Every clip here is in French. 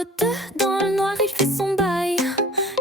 saute dans le noir, il fait son bail.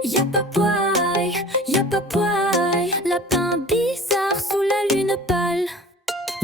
Y'a pas poil, y'a pas poil. Lapin bizarre sous la lune pâle.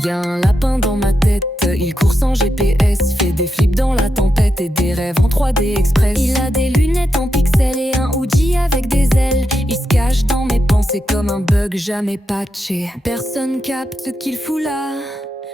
Y'a un lapin dans ma tête, il court sans GPS, fait des flips dans la tempête et des rêves en 3D express. Il a des lunettes en pixels et un hoodie avec des ailes. Il se cache dans mes pensées comme un bug jamais patché. Personne capte ce qu'il fout là,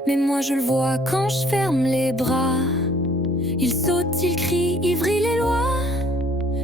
mais moi je le vois quand je ferme les bras. Il saute, il crie, il vrille les lois.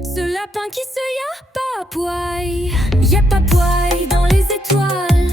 Ce lapin qui se y'a pas poil. Y'a pas poil dans les étoiles.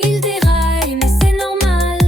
Il déraille mais c'est normal.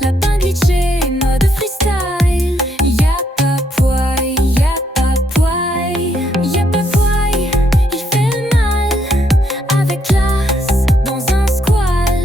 Lapin glitché, mode freestyle. Y'a pas poil, y'a pas poil. Y'a pas poil, il fait le mal. Avec classe, dans un squal.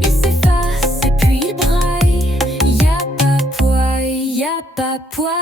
Il s'efface et puis il braille. Y'a pas poil, y'a pas poil.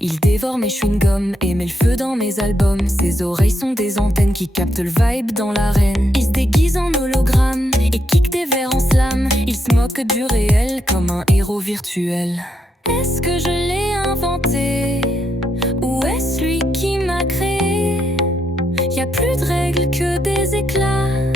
Il dévore mes chewing-gums et met le feu dans mes albums. Ses oreilles sont des antennes qui captent le vibe dans l'arène. Il se déguise en hologramme et kick des verres en slam. Il se moque du réel comme un héros virtuel. Est-ce que je l'ai inventé ou est-ce lui qui m'a créé? Y'a plus de règles que des éclats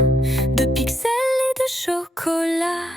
de pixels et de chocolat.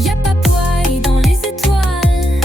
Y'a pas poil dans les étoiles.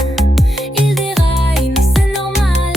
Il déraille mais c'est normal.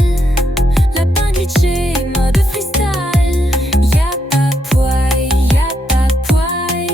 Lapin glitché, mode freestyle. Y'a pas poil, y'a pas poil.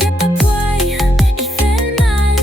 Y'a pas poil, il fait le mal.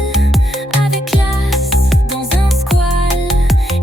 Avec classe, dans un squal.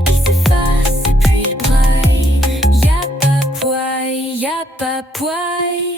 Il s'efface et puis il braille. Y'a pas poil, y'a pas poil.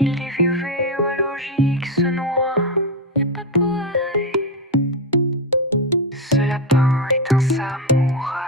Il est vieux à logique, se noie. Y'a pas poil. Ce lapin est un samouraï.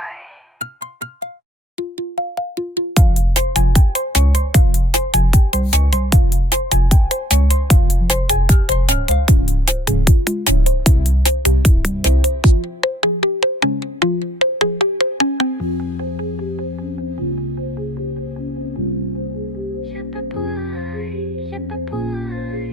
Y'a pas poil, y'a pas poil.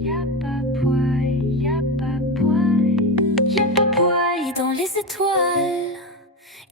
Y'a pas poil, y'a pas poil. Y'a pas poil dans les étoiles.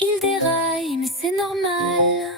Il déraille mais c'est normal.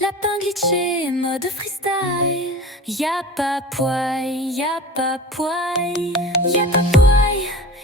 Lapin glitché, mode freestyle. Y'a pas poil, y'a pas poil. Y'a pas poil,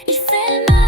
il fait le mal.